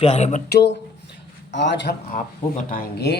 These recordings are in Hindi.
प्यारे बच्चों, आज हम आपको बताएंगे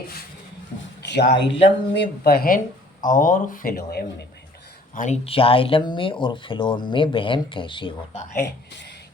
जाइलम में बहन और फ्लोएम में बहन, यानी जाइलम में और फ्लोएम में बहन कैसे होता है,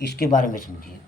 इसके बारे में समझिए।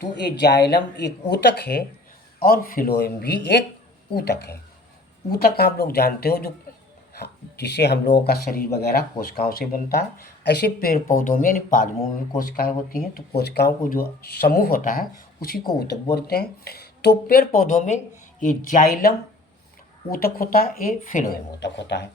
तो ये जाइलम एक ऊतक है और फ्लोएम भी एक ऊतक है। ऊतक आप लोग जानते हो, जो जिसे हम लोगों का शरीर वगैरह कोशिकाओं से बनता है। ऐसे पेड़ पौधों में यानी पादपों में भी कोशिकाएं होती हैं, तो कोशिकाओं को जो समूह होता है उसी को ऊतक बोलते हैं। तो पेड़ पौधों में ये जाइलम ऊतक होता है, ये फ्लोएम ऊतक होता है।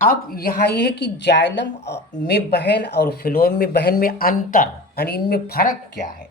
अब यहाँ ये है कि जाइलम में बहन और फ्लोएम में बहन में अंतर, यानी इनमें फर्क क्या है।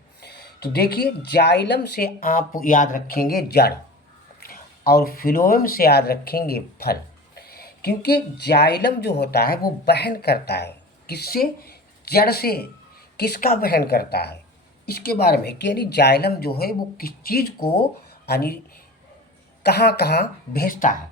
तो देखिए, जाइलम से आप याद रखेंगे जड़ और फ्लोएम से याद रखेंगे फल। क्योंकि जाइलम जो होता है वो बहन करता है किससे, जड़ से। किसका बहन करता है, इसके बारे में कि यानी जाइलम जो है वो किस चीज़ को यानी कहाँ कहाँ भेजता है,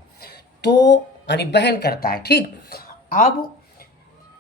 तो यानी बहन करता है। ठीक, अब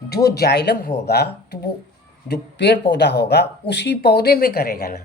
जो जाइलम होगा तो वो जो पेड़ पौधा होगा उसी पौधे में करेगा ना।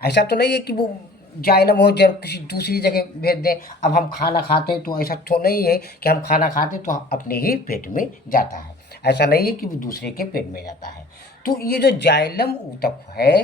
ऐसा तो नहीं है कि वो जाइलम हो जब किसी दूसरी जगह भेज दें। अब हम खाना खाते हैं तो ऐसा तो नहीं है कि हम खाना खाते तो अपने ही पेट में जाता है। ऐसा नहीं है कि वो दूसरे के पेट में जाता है। तो ये जो जाइलम ऊतक है,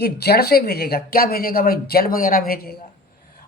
ये जड़ से भेजेगा। क्या भेजेगा भाई, जल वगैरह भेजेगा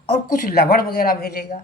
और कुछ लवण वगैरह भेजेगा।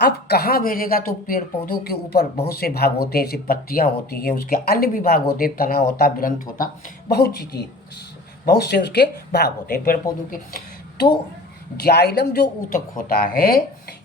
अब कहाँ भेजेगा, तो पेड़ पौधों के ऊपर बहुत से भाग होते हैं, जैसे पत्तियाँ होती हैं, उसके अन्य भी भाग होते हैं, तना होता, ग्रंथ होता, बहुत सी चीज, बहुत से उसके भाग होते हैं पेड़ पौधों के। तो जाइलम जो ऊतक होता है,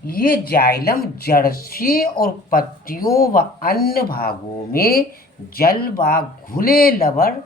ये जाइलम जड़ से और पत्तियों व अन्य भागों में जल व घुले लवण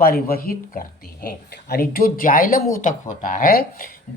परिवहित करते हैं। यानी जो जाइलम ऊतक होता है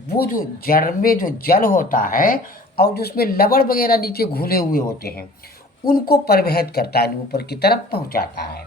वो जो जड़ में जो जल होता है और जो उसमें लवण वगैरह नीचे घुले हुए होते हैं उनको परिवहित करता है, ऊपर की तरफ पहुंचाता है।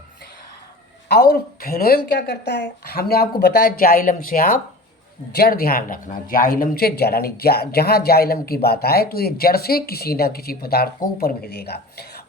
और फ्लोएम क्या करता है, हमने आपको बताया जाइलम से आप जड़ ध्यान रखना, जाइलम से जड़, यानी जहाँ जाइलम की बात आए तो ये जड़ से किसी ना किसी पदार्थ को ऊपर भेजेगा।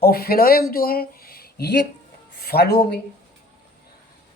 और फ्लोएम जो है ये फलों में।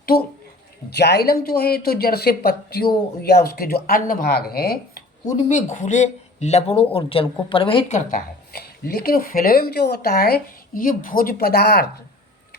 तो जाइलम जो है तो जड़ से पत्तियों या उसके जो अन्य भाग हैं उनमें घुले लवणों और जल को प्रवहित करता है। लेकिन फ्लोएम जो होता है ये भोज्य पदार्थ,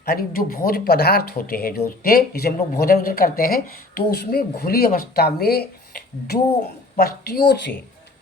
यानी जो भोज्य पदार्थ होते हैं जो उसके, जैसे हम लोग भोजन वोजन करते हैं तो उसमें घुली अवस्था में जो पत्तियों से,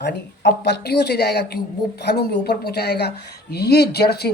यानी अब पत्तियों से जाएगा कि वो फलों में ऊपर पहुंचाएगा। ये जड़ से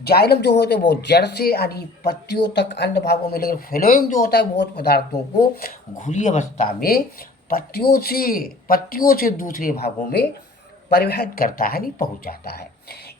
जाइलम जो होते हैं वो जड़ से यानी पत्तियों तक अन्य भागों में, लेकिन फ्लोएम जो होता है भोज्य पदार्थों को घुली अवस्था में पत्तियों से दूसरे भागों में परिवहित करता है, नहीं पहुंचाता है।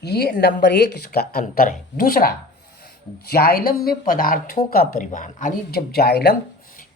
ये नंबर एक इसका अंतर है। दूसरा, जाइलम में पदार्थों का परिवहन, यानी जब जाइलम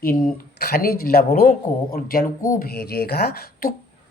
इन खनिज लवणों को और जल को भेजेगा तो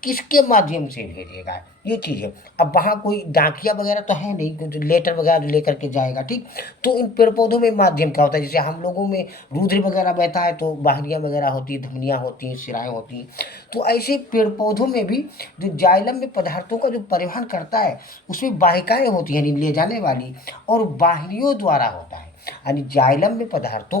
किसके माध्यम से भेजेगा, ये चीज़ है। अब वहाँ कोई डाकिया वगैरह तो है नहीं, जो लेटर वगैरह लेकर के जाएगा। ठीक, तो इन पेड़ पौधों में माध्यम क्या होता है, जैसे हम लोगों में रुधिर वगैरह बहता है तो वाहिनियाँ वगैरह होती हैं, धमनियाँ होती हैं, शिराएँ होती हैं। तो ऐसे पेड़ पौधों में भी जो जाइलम में पदार्थों का जो परिवहन करता है उसमें वाहिकाएँ होती हैं, यानी ले जाने वाली, और वाहिनियों द्वारा होता है। यानी जाइलम में पदार्थों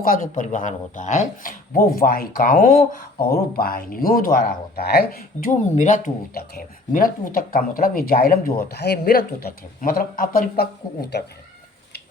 का जो परिवहन होता है वो वाहिकाओं और वाहिनियों द्वारा होता है, जो मृत ऊतक है। मृत ऊतक का मतलब, ये जाइलम जो होता है मृत ऊतक है, मतलब अपरिपक्व ऊतक है।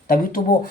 तभी तो वो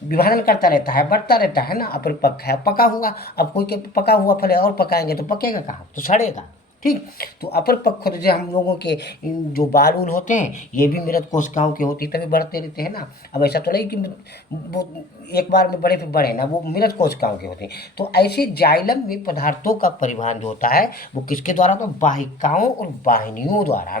विभाजन करता रहता है, बढ़ता रहता है ना। अपरिपक्व है, पका हुआ। अब कोई के पका हुआ फल है और पकाएंगे तो पकेगा कहाँ, तो सड़ेगा। ठीक, तो अपरिपक्व जैसे हम लोगों के जो बाल उल होते हैं ये भी मृत कोशिकाओं के होती है, तभी बढ़ते रहते हैं ना। अब ऐसा तो नहीं कि वो एक बार में बड़े फिर बढ़े ना, वो मृत कोशिकाओं के होते हैं। तो ऐसे जाइलम में पदार्थों का परिवहन जो होता है वो किसके द्वारा, तो वाहिकाओं और वाहिनियों द्वारा।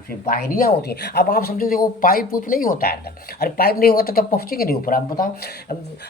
फिर वाहिनियाँ होती हैं। अब आप समझो वो पाइप उप नहीं होता है अंदर, अरे पाइप नहीं होगा तो कब पहुँचेंगे नहीं ऊपर, आप बताओ।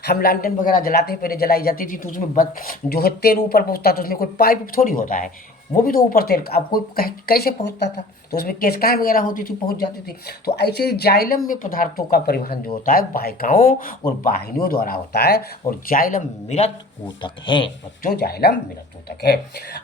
हम लालटेन वगैरह जलाते हैं, पहले जलाई जाती थी तो उसमें जो है तेल ऊपर पहुँचता था, उसमें कोई पाइप थोड़ी होता है, वो भी तो ऊपर तेल, अब कोई कैसे पहुँचता था, तो उसमें केशिकाएँ वगैरह होती थी, पहुँच जाती थी। तो ऐसे ही जाइलम में पदार्थों का परिवहन जो होता है वाहिकाओं और वाहिनियों द्वारा होता है, और जाइलम मृत ऊतक है बच्चों, जाइलम मृत ऊतक है।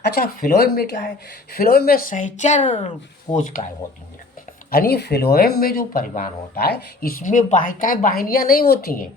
अच्छा, फ्लोएम में क्या है, फ्लोएम में सहचर कोशिकाएं होती हैं। यानी फ्लोएम में जो परिवहन होता है इसमें वाहिकाएं वाहिनियाँ नहीं होती हैं,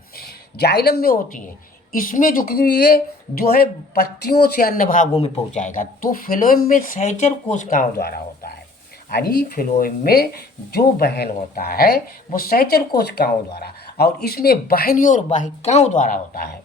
जाइलम में होती हैं। इसमें जो, क्योंकि ये जो है पत्तियों से अन्य भागों में पहुंचाएगा, तो फ्लोएम में सहचर कोशिकाओं द्वारा होता है। यानी फ्लोएम में जो वहन होता है वो सहचर कोशिकाओं द्वारा, और इसमें वाहिनी और वाहिकाओं द्वारा होता है।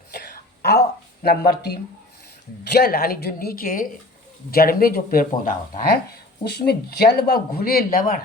और नंबर 3, जल, यानी जो नीचे जड़ में जो पेड़ पौधा होता है उसमें जल व घुले लवण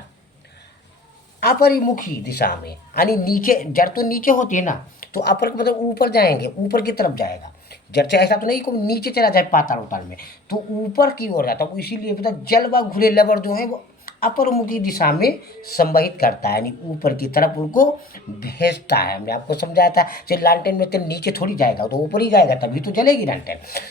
अपरिमुखी दिशा में, यानी नीचे, जड़ तो नीचे होती है ना, तो अपर मतलब ऊपर जाएंगे, ऊपर की तरफ जाएगा। जड़ से ऐसा तो नहीं कि नीचे चला जाए पाताल उताल में, तो ऊपर की ओर जाता है। इसीलिए पता, जल व घुले लवण जो है वो अपरमुखी दिशा में संवहित करता है, यानी ऊपर की तरफ उनको भेजता है। हमने आपको समझाया था, चल लालटेन में तेल नीचे थोड़ी जाएगा, तो ऊपर ही जाएगा, तभी तो जलेगी लालटेन।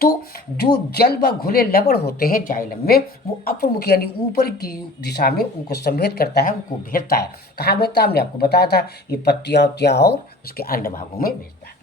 तो जो जल व घुले लवण होते हैं जाइलम में, वो अपरमुखी यानी ऊपर की दिशा में उनको संवहित करता है, उनको भेजता है। कहाँ भेजता है, हमने आपको बताया था, ये पत्तियाँ उत्तियाँ और उसके अन्य भागों में भेजता है।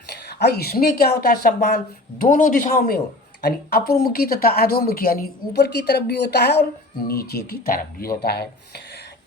और इसमें क्या होता है, संवहन दोनों दिशाओं में हो, यानी अपरमुखी तथा अधोमुखी, यानी ऊपर की तरफ भी होता है और नीचे की तरफ भी होता है।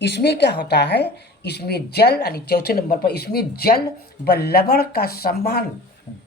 इसमें क्या होता है, इसमें जल, यानी चौथे नंबर पर, इसमें जल व लवण का संवहन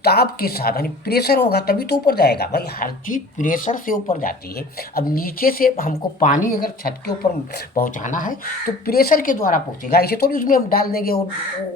दाब के साथ, यानी प्रेशर होगा तभी तो ऊपर जाएगा भाई, हर चीज़ प्रेशर से ऊपर जाती है। अब नीचे से हमको पानी अगर छत के ऊपर पहुंचाना है तो प्रेशर के द्वारा पहुंचेगा, इसे थोड़ी उसमें हम डाल देंगे और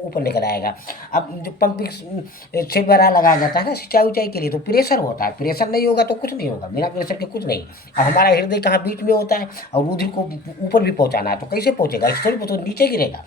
ऊपर निकल आएगा। अब जो पंपिंग सेट वगैरह लगाया जाता है ना सिंचाई उचाई के लिए, तो प्रेशर होता है, प्रेशर नहीं होगा तो कुछ नहीं होगा, बिना प्रेशर के कुछ नहीं। अब हमारा हृदय कहाँ बीच में होता है, और रुधिर को ऊपर भी पहुंचाना है, तो कैसे पहुंचेगा, इस थोड़ी तो नीचे गिरेगा,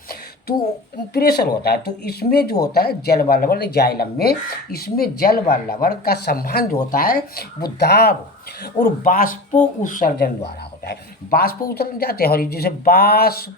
तो प्रेशर होता है। तो इसमें जो होता है जल व लवण जाइलम में, इसमें जल व लवण का संबंध होता है वो दाब और बाष्पो उत्सर्जन द्वारा होता है। बाष्पो उत्सर्जन जाते हैं, और जैसे बाष्प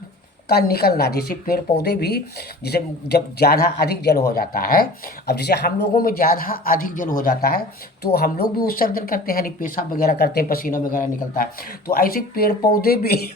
का निकलना, जैसे पेड़ पौधे भी, जैसे जब ज़्यादा अधिक जल हो जाता है, अब जैसे हम लोगों में ज़्यादा अधिक जल हो जाता है तो हम लोग भी उत्सर्जन करते हैं, यानी पेशाब वगैरह करते हैं, पसीना वगैरह निकलता है, तो ऐसे पेड़ पौधे भी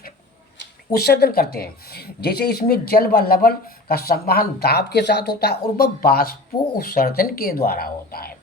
उत्सर्जन करते हैं। जैसे इसमें जल व लवण का संवहन दाब के साथ होता है और वह बाष्पो उत्सर्जन के द्वारा होता है।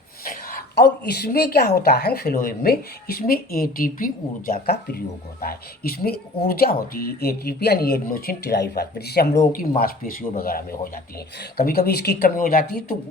और इसमें क्या होता है, फ्लोएम में, इसमें एटीपी ऊर्जा का प्रयोग होता है। इसमें ऊर्जा होती है एटीपी, यानी एडेनोसिन ट्राइफॉस्फेट, जिससे हम लोगों की मांसपेशियों वगैरह में हो जाती हैं। कभी कभी इसकी कमी हो जाती है तो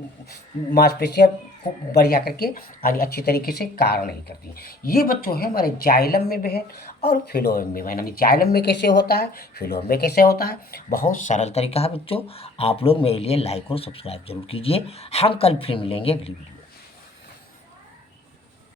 मांसपेशियाँ को बढ़िया करके यानी अच्छी तरीके से कार्य नहीं करती। ये बच्चों हैं हमारे जाइलम में बहन और फ्लोएम में बहन। यानी जाइलम में कैसे होता है, फ्लोएम में कैसे होता है, बहुत सरल तरीका है बच्चों। आप लोग मेरे लिए लाइक और सब्सक्राइब जरूर कीजिए। हम कल फिर मिलेंगे अगली वीडियो।